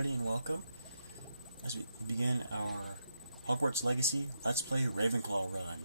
everybody, and welcome as we begin our Hogwarts Legacy Let's Play Ravenclaw run.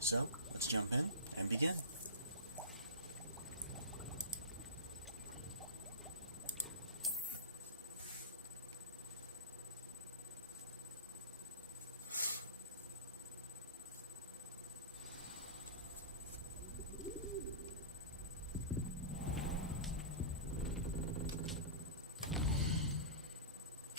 So, let's jump in and begin.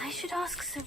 I should ask some...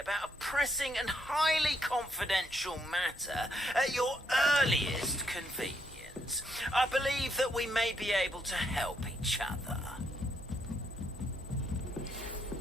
About a pressing and highly confidential matter at your earliest convenience. I believe that we may be able to help each other.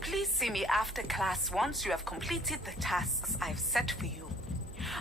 Please see me after class once you have completed the tasks I've set for you.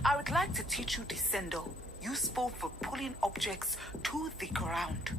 I would like to teach you Descendo, useful for pulling objects to the ground.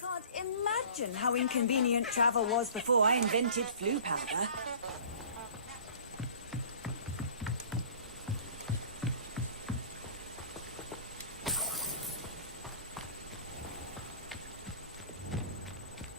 Can't imagine how inconvenient travel was before I invented flu powder.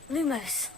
Lumos.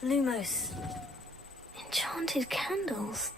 Lumos. Enchanted candles.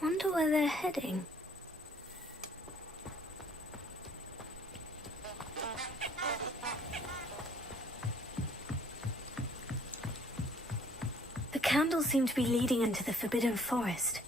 Wonder where they're heading. The candles seem to be leading into the Forbidden Forest.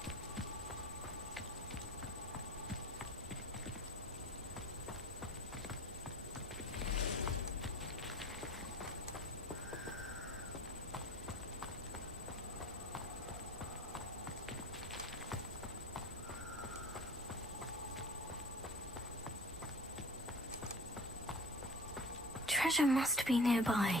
Treasure must be nearby.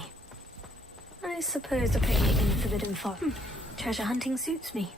I suppose a picnic in the Forbidden Forest. Treasure hunting suits me.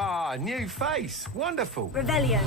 Ah, new face. Wonderful. Revelio.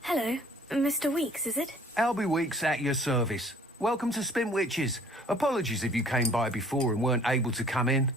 Hello. Mr. Weeks, is it? Albie Weeks at your service. Welcome to Spintwitches. Apologies if you came by before and weren't able to come in.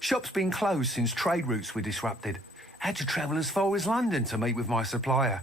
Shop's been closed since trade routes were disrupted. Had to travel as far as London to meet with my supplier.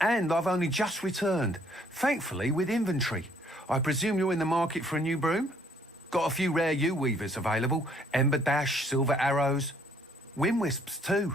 And I've only just returned, thankfully with inventory. I presume you're in the market for a new broom? Got a few rare U-weavers available. Ember Dash, Silver Arrows. Wind Wisps too.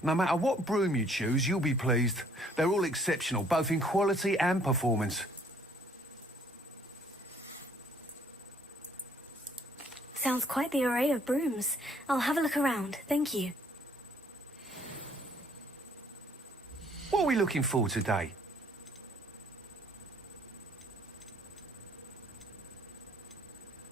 No matter what broom you choose, you'll be pleased. They're all exceptional, both in quality and performance. Sounds quite the array of brooms. I'll have a look around, thank you. What are we looking for today?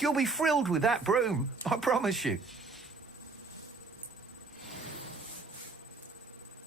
You'll be thrilled with that broom, I promise you.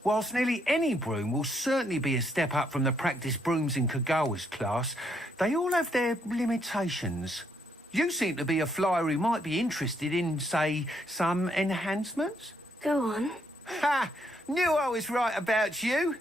Whilst nearly any broom will certainly be a step up from the practice brooms in Kagawa's class, they all have their limitations. You seem to be a flyer who might be interested in, say, some enhancements? Go on. Ha! Knew I was right about you.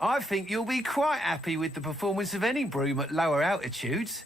I think you'll be quite happy with the performance of any broom at lower altitudes.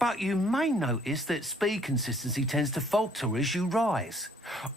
But you may notice that speed consistency tends to falter as you rise.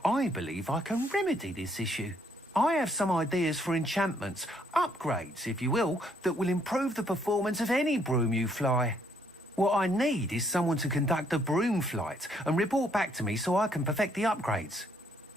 I believe I can remedy this issue. I have some ideas for enchantments, upgrades, if you will, that will improve the performance of any broom you fly. What I need is someone to conduct a broom flight and report back to me so I can perfect the upgrades.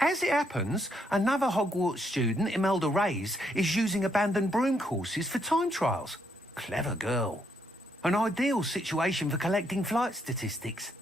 As it happens, another Hogwarts student, Imelda Reyes, is using abandoned broom courses for time trials. Clever girl. An ideal situation for collecting flight statistics.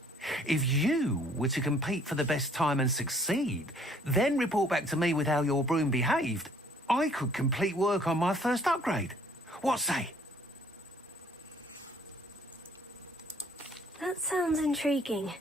If you were to compete for the best time and succeed, then report back to me with how your broom behaved, I could complete work on my first upgrade. What say? That sounds intriguing.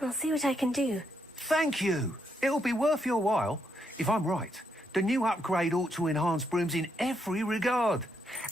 I'll see what I can do. Thank you. It'll be worth your while. If I'm right, the new upgrade ought to enhance brooms in every regard.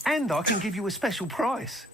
And I can give you a special price.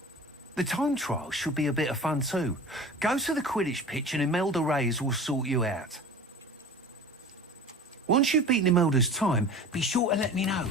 The time trial should be a bit of fun too. Go to the Quidditch pitch and Imelda Reyes will sort you out. Once you've beaten Imelda's time, be sure to let me know.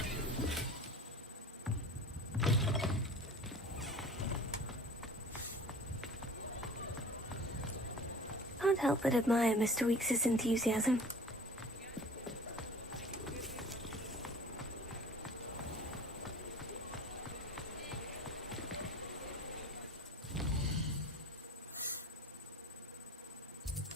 Can't help but admire Mr. Weeks' enthusiasm.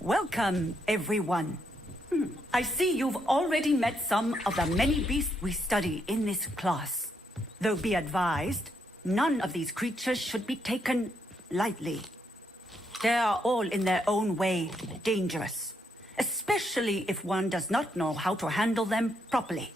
Welcome, everyone. I see you've already met some of the many beasts we study in this class. Though be advised, none of these creatures should be taken lightly. They are all in their own way dangerous, especially if one does not know how to handle them properly.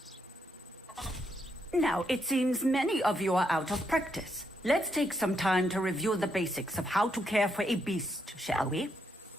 Now, it seems many of you are out of practice. Let's take some time to review the basics of how to care for a beast, shall we?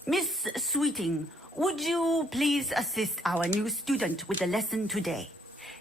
Miss Sweeting, would you please assist our new student with the lesson today?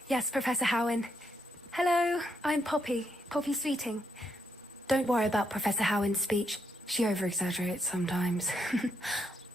Yes, Professor Howen. Hello, I'm Poppy Sweeting. Don't worry about Professor Howen's speech. She over-exaggerates sometimes.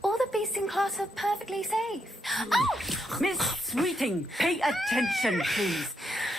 All the beasts in class are perfectly safe. Oh! Miss Sweeting, pay attention, please.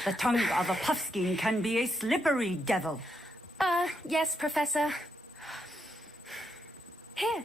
The tongue of a puffskein can be a slippery devil. Yes, Professor. Here,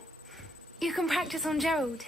you can practice on Gerald.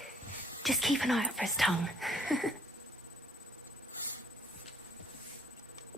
Just keep an eye out for his tongue.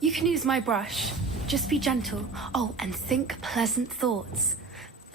You can use my brush. Just be gentle. Oh, and think pleasant thoughts.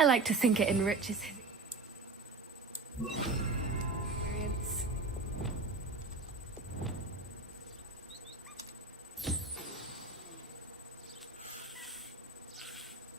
I like to think it enriches his experience.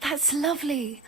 That's lovely.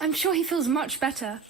I'm sure he feels much better.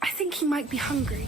I think he might be hungry.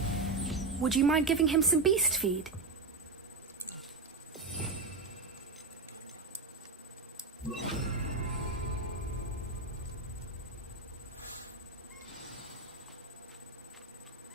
Would you mind giving him some beast feed?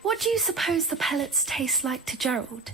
What do you suppose the pellets taste like to Gerald?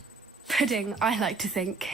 Pudding, I like to think.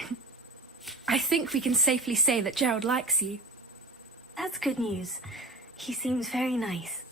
I think we can safely say that Gerald likes you. That's good news. He seems very nice.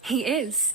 He is.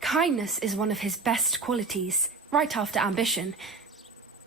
Kindness is one of his best qualities, right after ambition.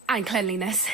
And cleanliness.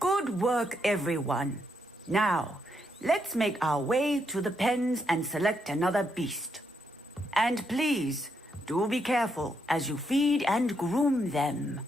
Good work, everyone. Now, let's make our way to the pens and select another beast. And please, do be careful as you feed and groom them.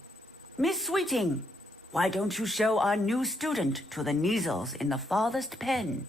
Miss Sweeting, why don't you show our new student to the Neasels in the farthest pen?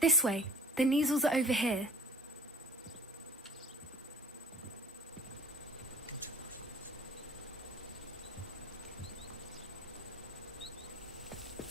This way. The Neasels are over here.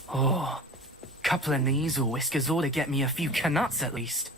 Oh, couple of Neasel whiskers ought to get me a few canuts at least.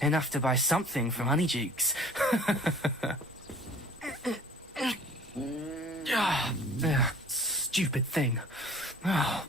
Enough to buy something from Honeydukes. Stupid thing. Oh.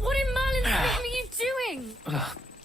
What in Merlin's name are you doing?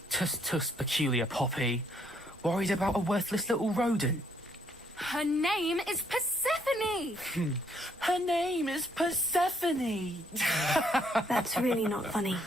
Tuss, peculiar Poppy. Worried about a worthless little rodent. Her name is Persephone! Her name is Persephone! That's really not funny.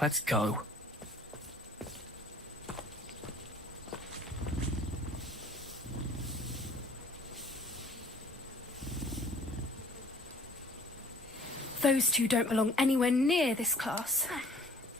Let's go. Those two don't belong anywhere near this class.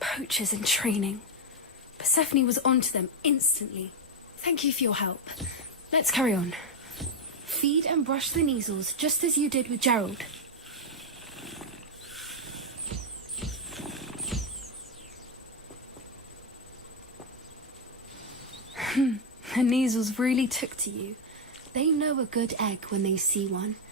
Poachers in training. Persephone was onto them instantly. Thank you for your help. Let's carry on. Feed and brush the Neasels just as you did with Gerald. The Neasels really took to you. They know a good egg when they see one.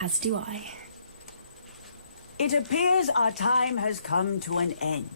As do I. It appears our time has come to an end.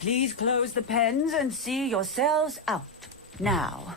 Please close the pens and see yourselves out. Now,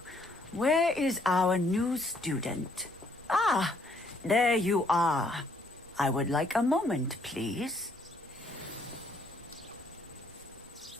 where is our new student? Ah, there you are. I would like a moment, please.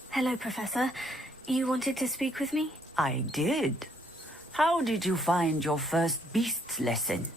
Hello, Professor. You wanted to speak with me? I did. How did you find your first beasts lesson?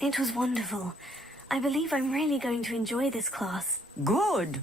It was wonderful. I believe I'm really going to enjoy this class. Good.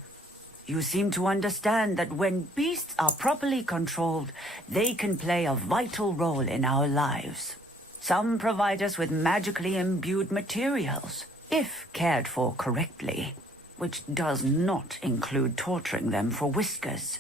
You seem to understand that when beasts are properly controlled, they can play a vital role in our lives. Some provide us with magically imbued materials, if cared for correctly, which does not include torturing them for whiskers.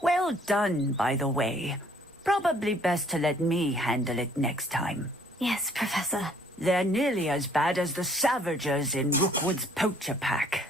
Well done, by the way. Probably best to let me handle it next time. Yes, Professor. They're nearly as bad as the Savagers in Rookwood's poacher pack.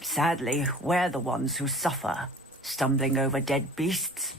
Sadly, we're the ones who suffer, stumbling over dead beasts.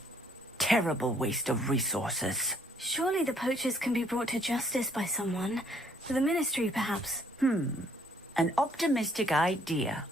Terrible waste of resources. Surely the poachers can be brought to justice by someone. The Ministry, perhaps. An optimistic idea.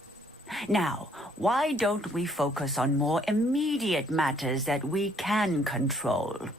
Now, why don't we focus on more immediate matters that we can control?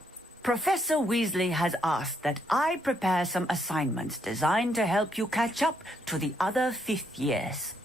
Professor Weasley has asked that I prepare some assignments designed to help you catch up to the other fifth years.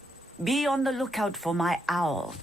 Be on the lookout for my owl.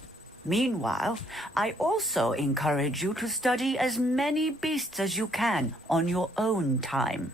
Meanwhile, I also encourage you to study as many beasts as you can on your own time.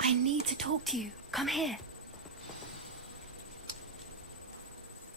I need to talk to you. Come here.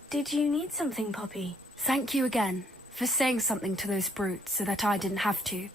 Did you need something, Poppy? Thank you again for saying something to those brutes so that I didn't have to.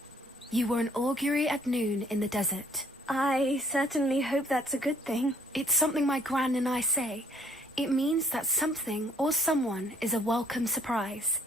You were an augury at noon in the desert. I certainly hope that's a good thing. It's something my gran and I say. It means that something or someone is a welcome surprise.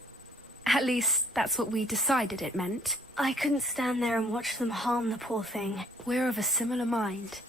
At least, that's what we decided it meant. I couldn't stand there and watch them harm the poor thing. We're of a similar mind.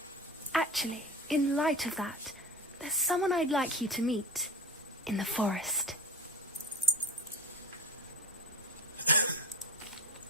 Actually, in light of that, there's someone I'd like you to meet. In the forest.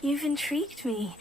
You've intrigued me.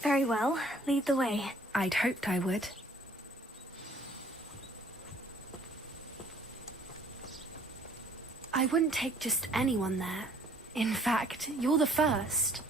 Very well, lead the way. I'd hoped I would. I wouldn't take just anyone there. In fact, you're the first.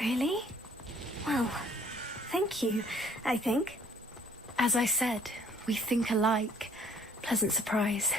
Really? Well, thank you, I think. As I said, we think alike. Pleasant surprise.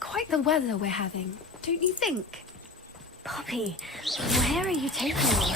Quite the weather we're having, don't you think? Poppy, where are you taking me?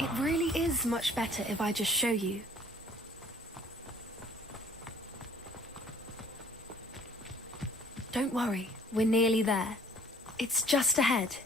It really is much better if I just show you. Don't worry, we're nearly there. It's just ahead.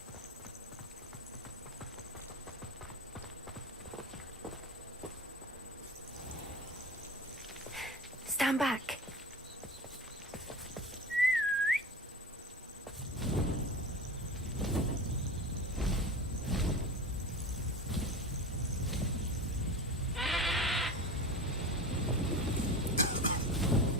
Stand back.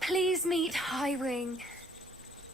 Please meet Highwing.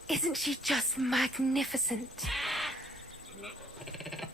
Isn't she just magnificent?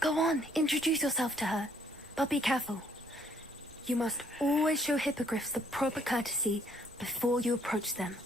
Go on, introduce yourself to her. But be careful. You must always show hippogriffs the proper courtesy before you approach them.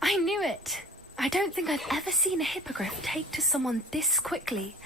I knew it! I don't think I've ever seen a hippogriff take to someone this quickly.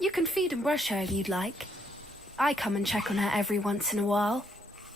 You can feed and brush her if you'd like. I come and check on her every once in a while.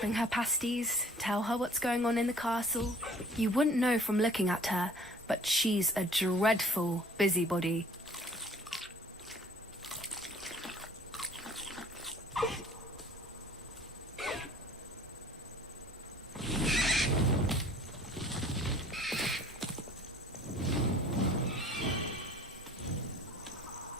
Bring her pasties, tell her what's going on in the castle. You wouldn't know from looking at her, but she's a dreadful busybody.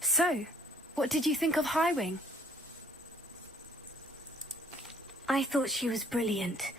So, what did you think of Highwing? I thought she was brilliant.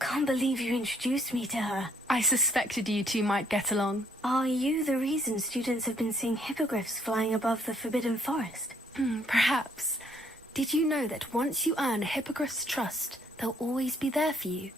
Can't believe you introduced me to her. I suspected you two might get along. Are you the reason students have been seeing hippogriffs flying above the Forbidden Forest? Perhaps. Did you know that once you earn a hippogriff's trust, they'll always be there for you?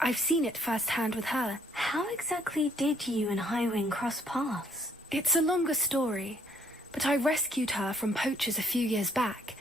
I've seen it firsthand with her. How exactly did you and Highwing cross paths? It's a longer story, but I rescued her from poachers a few years back.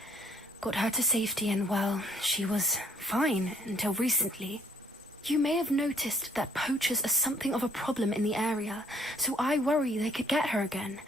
Got her to safety and, well, she was fine until recently. You may have noticed that poachers are something of a problem in the area, so I worry they could get her again.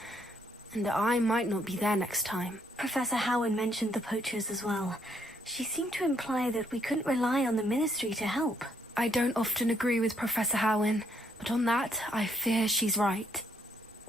And I might not be there next time. Professor Howard mentioned the poachers as well. She seemed to imply that we couldn't rely on the Ministry to help. I don't often agree with Professor Howin, but on that, I fear she's right.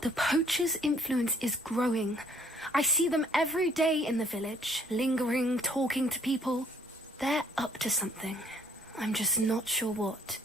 The poachers' influence is growing. I see them every day in the village, lingering, talking to people. They're up to something. I'm just not sure what.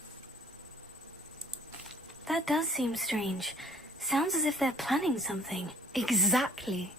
That does seem strange. Sounds as if they're planning something. Exactly.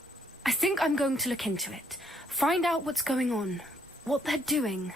I think I'm going to look into it. Find out what's going on, what they're doing.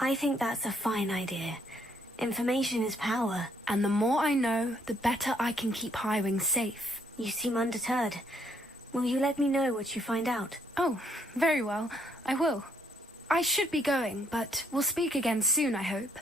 I think that's a fine idea. Information is power. And the more I know, the better I can keep Highwing safe. You seem undeterred. Will you let me know what you find out? Oh, very well. I will. I should be going, but we'll speak again soon, I hope.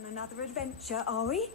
On another adventure, are we?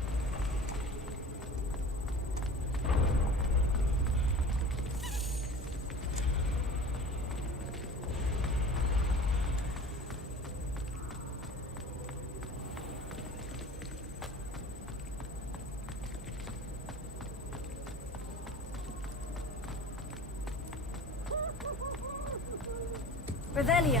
Revelio.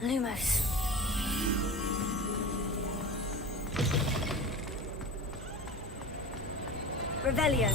Lumos. Revelio.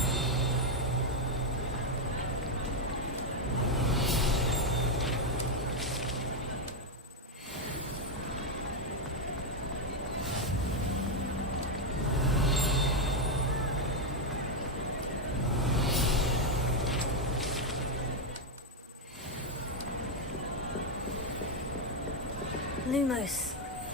Lumos.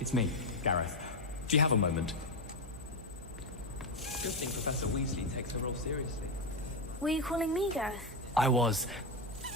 It's me, Gareth. Do you have a moment? Good thing Professor Weasley takes her role seriously. Were you calling me, Gareth? I was.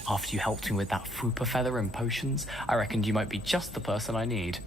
After you helped me with that fupa feather and potions, I reckoned you might be just the person I need.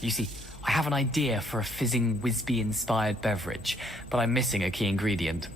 You see, I have an idea for a fizzing Wisby-inspired beverage, but I'm missing a key ingredient.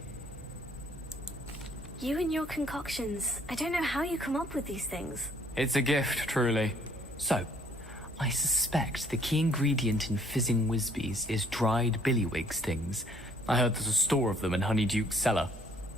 You and your concoctions. I don't know how you come up with these things. It's a gift, truly. So, I suspect the key ingredient in fizzing Wisbies is dried billywig stings. I heard there's a store of them in Honeyduke's cellar.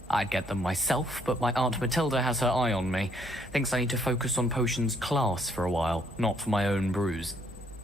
I'd get them myself, but my Aunt Matilda has her eye on me. Thinks I need to focus on potions class for a while, not for my own brews.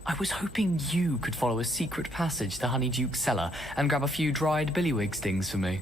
I was hoping you could follow a secret passage to Honeyduke's cellar and grab a few dried billywig stings for me.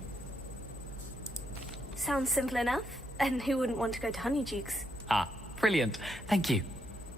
Sounds simple enough. And who wouldn't want to go to Honeyduke's? Ah, brilliant. Thank you.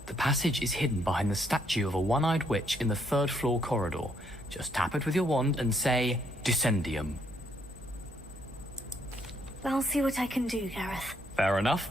The passage is hidden behind the statue of a one-eyed witch in the third-floor corridor. Just tap it with your wand and say, Descendium. I'll see what I can do, Gareth. Fair enough.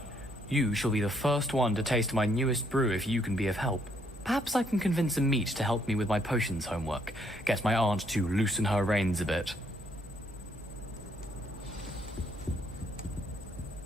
You shall be the first one to taste my newest brew if you can be of help. Perhaps I can convince a meat to help me with my potions homework. Get my aunt to loosen her reins a bit.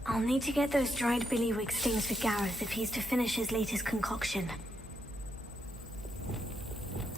I'll need to get those dried billywig stings for Gareth if he's to finish his latest concoction.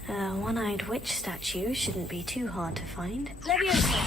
A one-eyed witch statue shouldn't be too hard to find. Leviosa!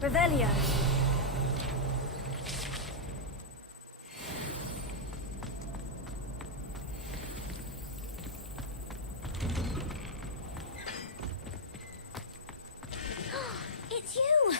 Revelio. It's you!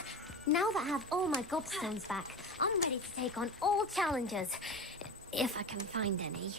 Now that I have all my gobstones back, I'm ready to take on all challenges. If I can find any.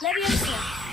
Leviosa!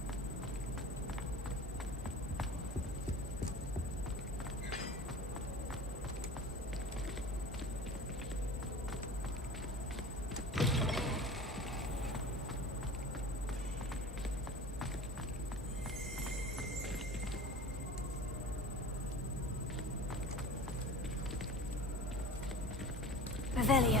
Revelio.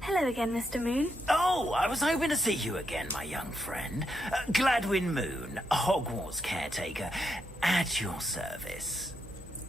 Hello again, Mr. Moon. Oh, I was hoping to see you again, my young friend. Gladwin Moon, Hogwarts caretaker, at your service.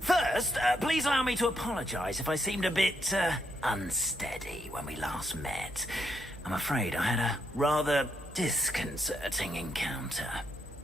First, please allow me to apologize if I seemed a bit, unsteady when we last met. I'm afraid I had a rather disconcerting encounter.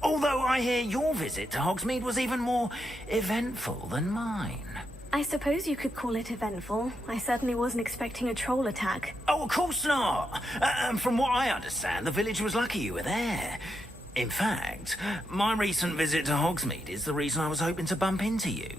Although I hear your visit to Hogsmeade was even more eventful than mine. I suppose you could call it eventful. I certainly wasn't expecting a troll attack. Oh, of course not. From what I understand, the village was lucky you were there. In fact, my recent visit to Hogsmeade is the reason I was hoping to bump into you.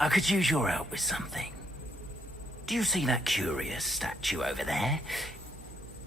I could use your help with something. Do you see that curious statue over there?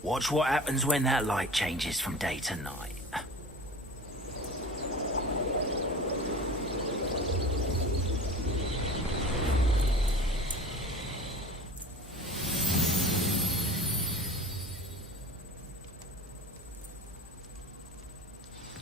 Watch what happens when that light changes from day to night.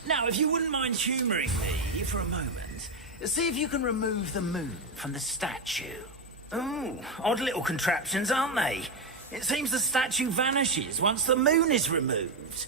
Now, if you wouldn't mind humouring me for a moment, see if you can remove the moon from the statue. Oh, odd little contraptions, aren't they? It seems the statue vanishes once the moon is removed.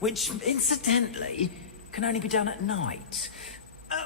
Which, incidentally, can only be done at night.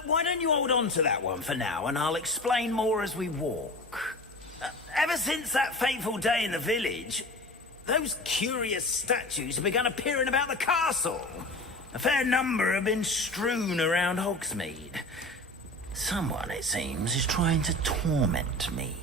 Why don't you hold on to that one for now, and I'll explain more as we walk. Ever since that fateful day in the village, those curious statues have begun appearing about the castle. A fair number have been strewn around Hogsmeade. Someone, it seems, is trying to torment me.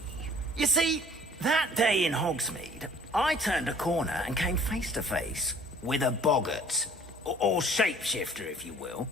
You see, that day in Hogsmeade, I turned a corner and came face to face with a boggart, or shapeshifter, if you will,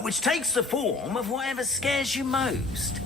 which takes the form of whatever scares you most.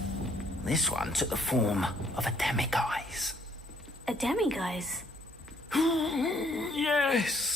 This one took the form of a demiguise. A demiguise? Yes.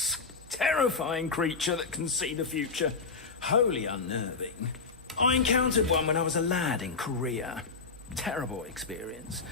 Terrifying creature that can see the future. Wholly unnerving. I encountered one when I was a lad in Korea. Terrible experience.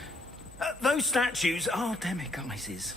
Those statues are demiguises.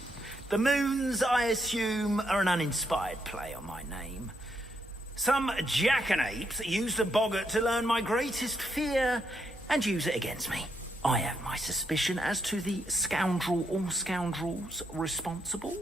The moons, I assume, are an uninspired play on my name. Some jackanapes used a boggart to learn my greatest fear and use it against me. I have my suspicion as to the scoundrel or scoundrels responsible.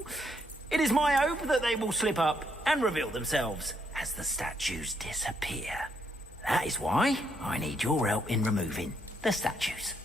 It is my hope that they will slip up and reveal themselves as the statues disappear. That is why I need your help in removing the statues.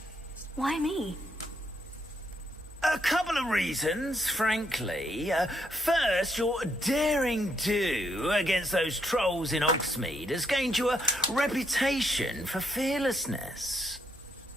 Why me? A couple of reasons, frankly. First, your daring do against those trolls in Hogsmeade has gained you a reputation for fearlessness.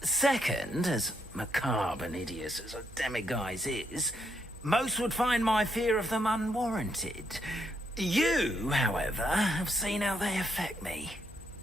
Second, as macabre and hideous as a demiguise is, most would find my fear of them unwarranted. You, however, have seen how they affect me.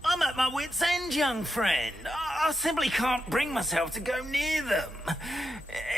I'm at my wit's end, young friend. I simply can't bring myself to go near them.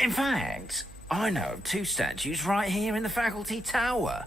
In fact, I know of two statues right here in the faculty tower.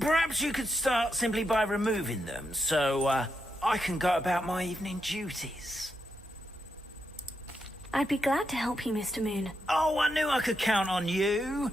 Perhaps you could start simply by removing them, so I can go about my evening duties. I'd be glad to help you, Mr. Moon. Oh, I knew I could count on you.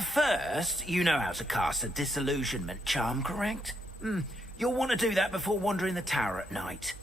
First, you know how to cast a disillusionment charm, correct? You'll want to do that before wandering the tower at night.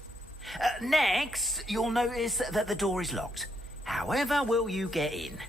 Next, you'll notice that the door is locked. However will you get in?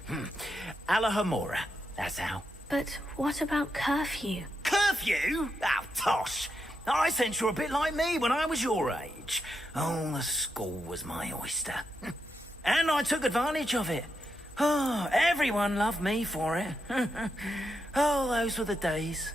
Alahomora, that's how. But what about curfew? Curfew? Oh, tosh. I sense you're a bit like me when I was your age. Oh, the school was my oyster. And I took advantage of it. Oh, everyone loved me for it. Oh, those were the days.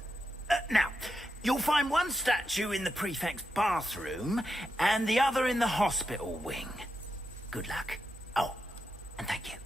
Now, you'll find one statue in the prefect's bathroom and the other in the hospital wing. Good luck. Oh, and thank you.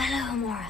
Alahomora.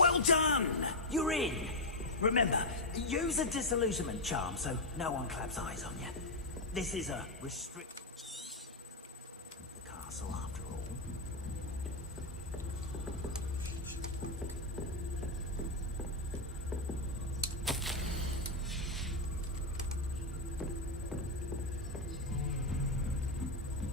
Well done! You're in. Remember, use a disillusionment charm so no one claps eyes on you. This is a restrict the castle after all.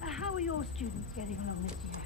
How are your students getting along this year?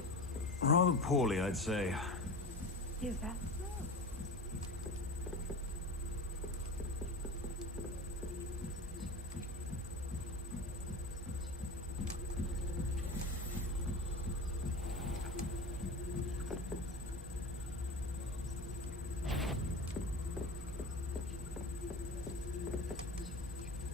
Rather poorly, I'd say. Is that so?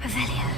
Revelio.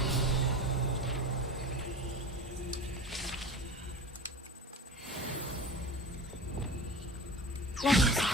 Leviosa.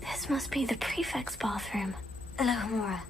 This must be the prefect's bathroom. Alahomora.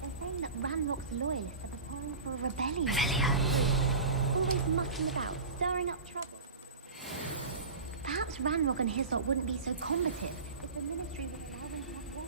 They're saying that Ranrock's loyalists are preparing for a rebellion. Revelio. Always mucking about, stirring up trouble. Perhaps Ranrock and his lot wouldn't be so combative if the ministry was Ravenclaw won.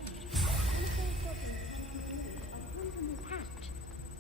One of those goblins turned on the news by Hatch.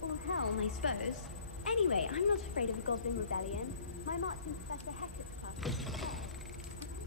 Or Helm, I suppose. Anyway, I'm not afraid of a goblin rebellion. My marching Professor Hecat's class is prepared. I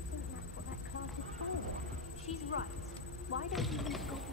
don't think that's what that class is for. She's right. Why don't you use goblin...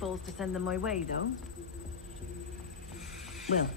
falls to send them my way, though. Well,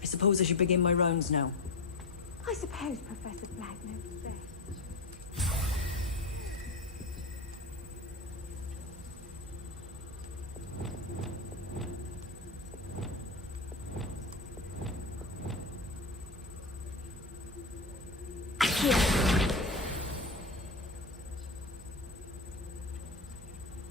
I suppose I should begin my rounds now. I suppose Professor Black knows best.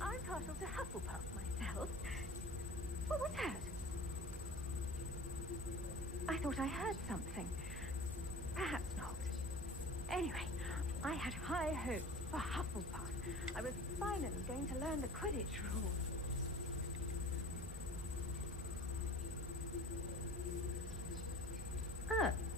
I'm partial to Hufflepuff myself. What was that? I thought I heard something. Perhaps not. Anyway, I had high hopes for Hufflepuff. I was finally going to learn the Quidditch rules.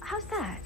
How's that?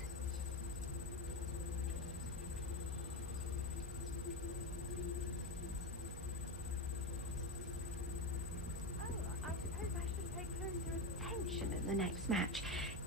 I suppose I should pay closer attention in the next match,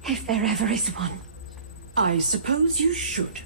if there ever is one. I suppose you should.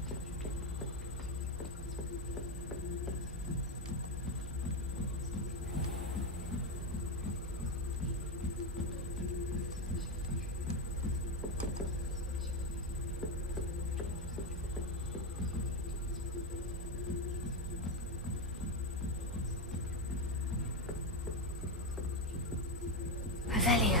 Revelio.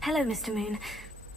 Hello, Mr. Moon.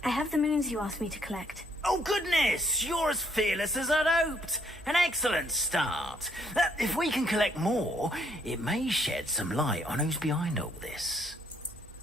I have the moons you asked me to collect. Oh, goodness! You're as fearless as I'd hoped. An excellent start. If we can collect more, it may shed some light on who's behind all this.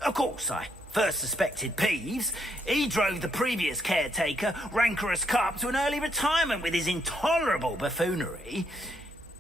Of course, I first suspected Peeves. He drove the previous caretaker, Rancorous Carp, to an early retirement with his intolerable buffoonery.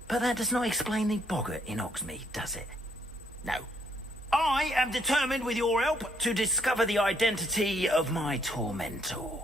But that does not explain the boggart in Oxmead, does it? No. I am determined, with your help, to discover the identity of my tormentor.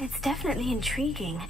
It's definitely intriguing.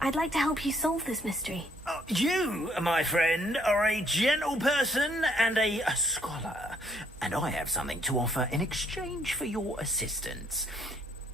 I'd like to help you solve this mystery. You, my friend, are a gentle person and a scholar, and I have something to offer in exchange for your assistance.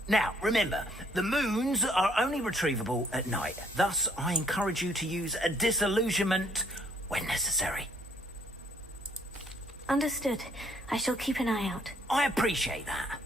Now, remember, the moons are only retrievable at night. Thus, I encourage you to use a disillusionment when necessary. Understood. I shall keep an eye out. I appreciate that.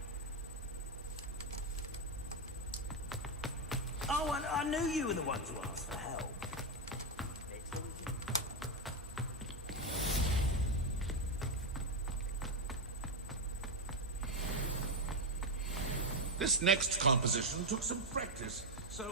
Oh, I knew you were the one to ask for help. This next composition took some practice, so...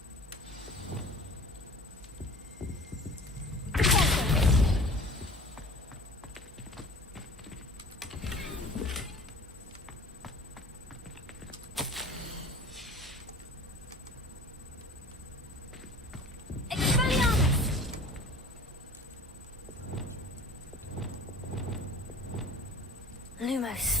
Lumos.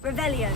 Rebellion.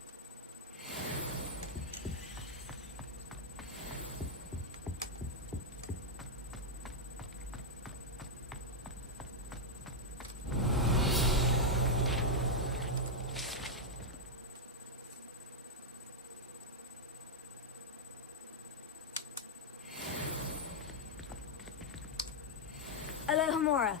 Alohomora.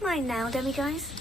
Mine now, demiguise.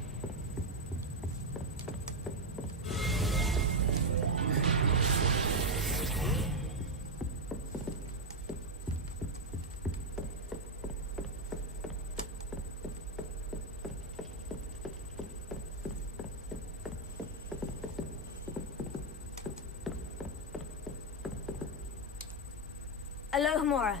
Alohomora.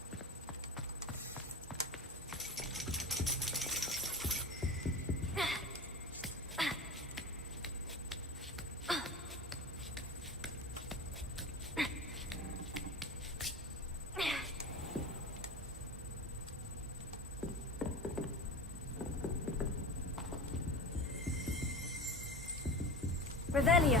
Revelio.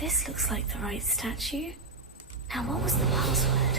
This looks like the right statue. Now, what was the password?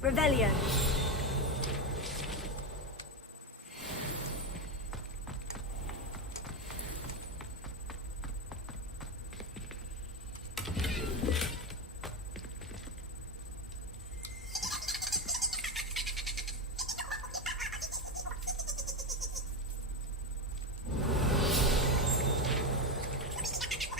Revelio.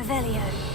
Revelio.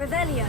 Revelio.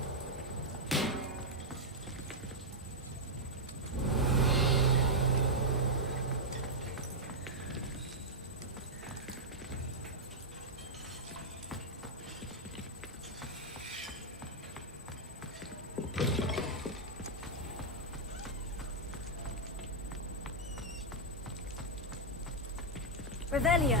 Revelio.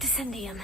Descendium.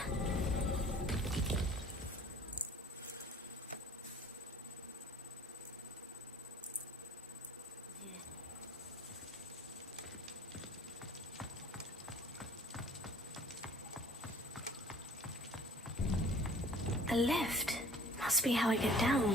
The lift must be how I get down.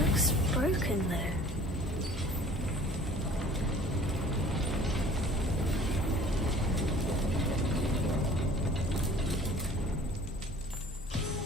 Looks broken though.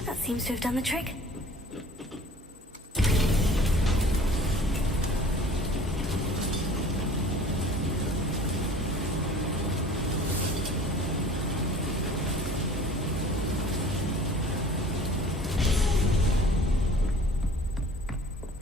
That seems to have done the trick.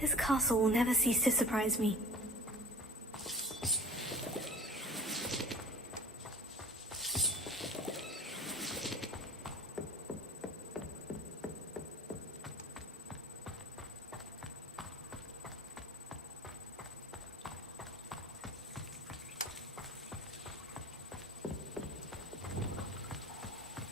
This castle will never cease to surprise me.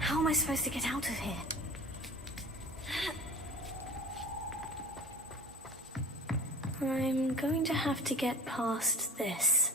How am I supposed to get out of here? I'm going to have to get past this.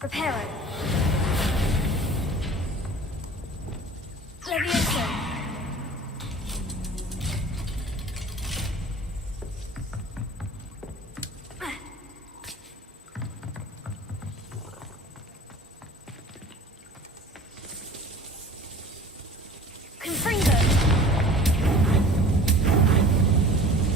Reparo. Levioso.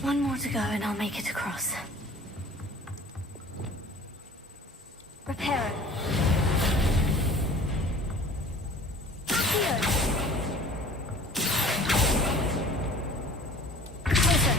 One more to go and I'll make it across. Reparo. Accio. Closer.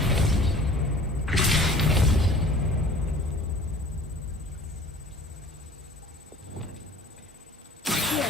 Accio.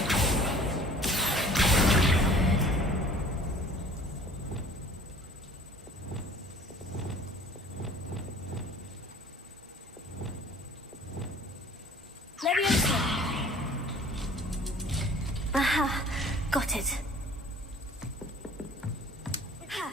Levioso. Aha, got it. Ha.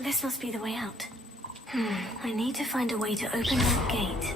This must be the way out. I need to find a way to open that gate.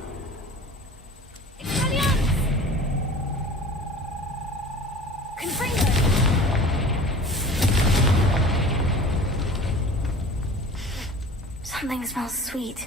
Something smells sweet.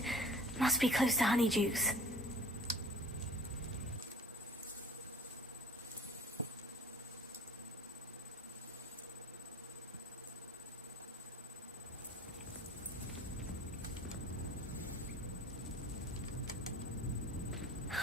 Must be close to honeydukes.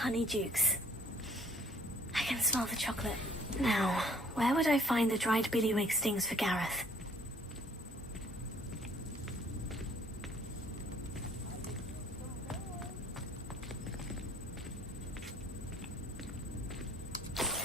honeydukes. I can smell the chocolate. Now, where would I find the dried billywig stings for Gareth?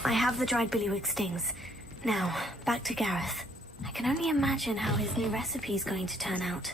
I have the dried billywig stings. Now, back to Gareth. I can only imagine how his new recipe is going to turn out.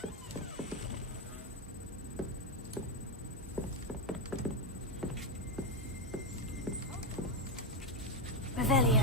Revelio.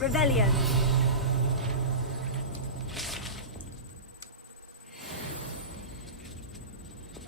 Revelio.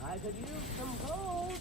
I could use some gold.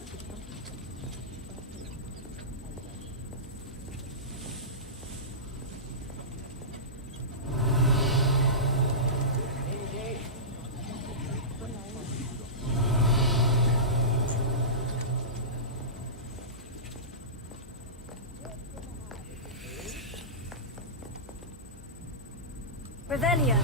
Revelio.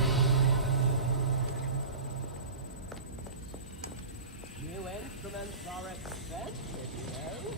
New instruments are expensive, you know.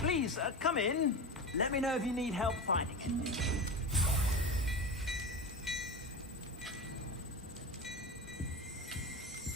Please, come in. Let me know if you need help finding it.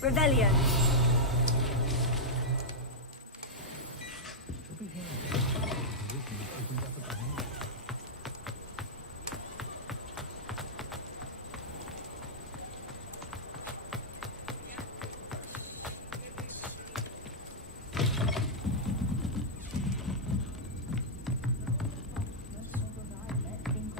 Revelio.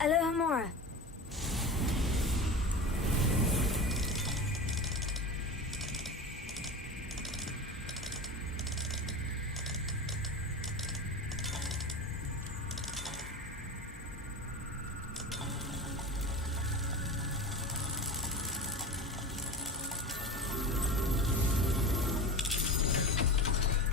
Alohomora.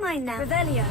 Mine now. Revelio.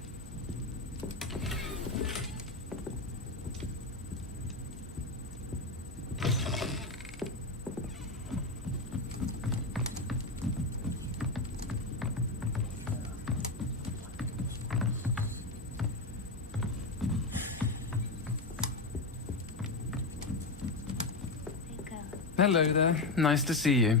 Hello there. Nice to see you.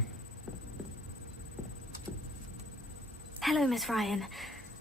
Hello, Miss Ryan.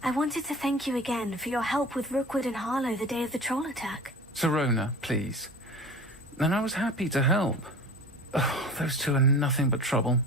I wanted to thank you again for your help with Rookwood and Harlow the day of the troll attack. Serona, please. And I was happy to help. Oh, those two are nothing but trouble.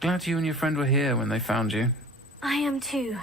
Glad you and your friend were here when they found you. I am too.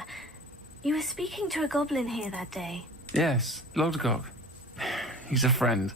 You were speaking to a goblin here that day. Yes, Lodgok. He's a friend.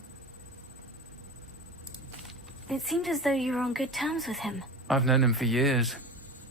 It seemed as though you were on good terms with him. I've known him for years.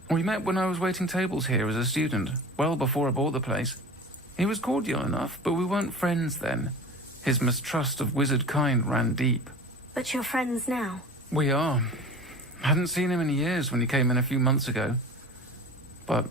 We met when I was waiting tables here as a student, well before I bought the place. He was cordial enough, but we weren't friends then. His mistrust of wizard kind ran deep. But you're friends now? We are. I hadn't seen him in years when he came in a few months ago. But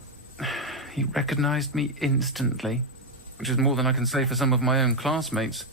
he recognized me instantly, which is more than I can say for some of my own classmates.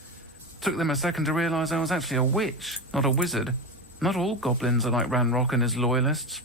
Took them a second to realize I was actually a witch, not a wizard. Not all goblins are like Ranrock and his loyalists.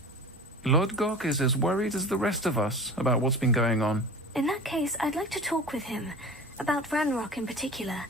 Lodgok is as worried as the rest of us about what's been going on. In that case, I'd like to talk with him. About Ranrock in particular.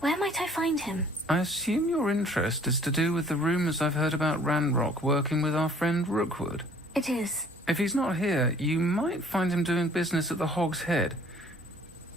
Where might I find him? I assume your interest is to do with the rumors I've heard about Ranrock working with our friend Rookwood. It is. If he's not here, you might find him doing business at the Hog's Head.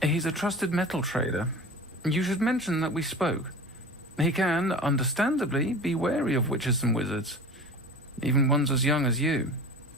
He's a trusted metal trader. You should mention that we spoke. He can, understandably, be wary of witches and wizards. Even ones as young as you.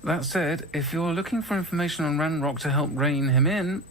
That said, if you're looking for information on Ranrock to help rein him in,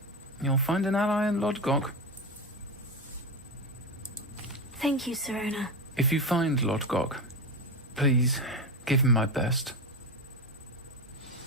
you'll find an ally in Lodgok. Thank you, Serona. If you find Lodgok, please give him my best.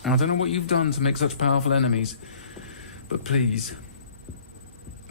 I don't know what you've done to make such powerful enemies, but please,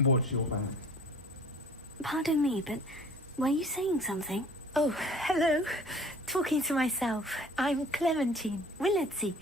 watch your back. Pardon me, but were you saying something? Oh, hello. Talking to myself. I'm Clementine, Willardsey.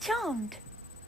Charmed.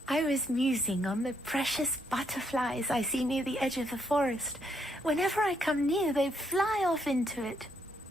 I was musing on the precious butterflies I see near the edge of the forest. Whenever I come near, they fly off into it.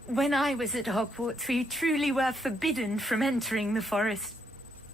When I was at Hogwarts, we truly were forbidden from entering the forest.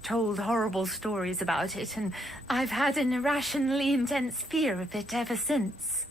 Told horrible stories about it, and I've had an irrationally intense fear of it ever since.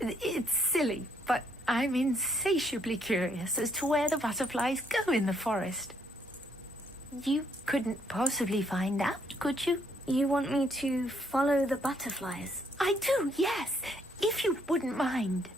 It's silly, but I'm insatiably curious as to where the butterflies go in the forest. You couldn't possibly find out, could you? You want me to follow the butterflies? I do, yes, if you wouldn't mind.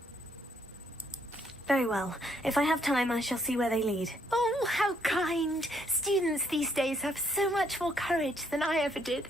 Very well. If I have time, I shall see where they lead. Oh, how kind. Students these days have so much more courage than I ever did.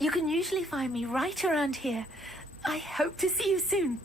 You can usually find me right around here. I hope to see you soon.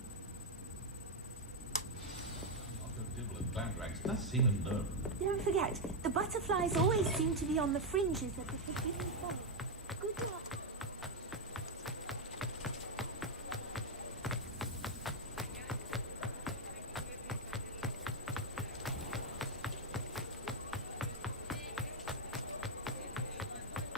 Does seem unnerving. Don't forget, the butterflies always seem to be on the fringes of the forbidden forest. Good luck.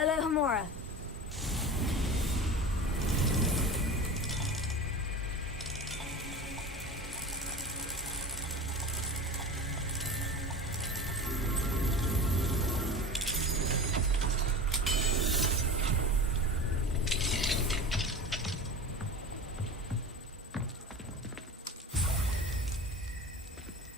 Alohomora.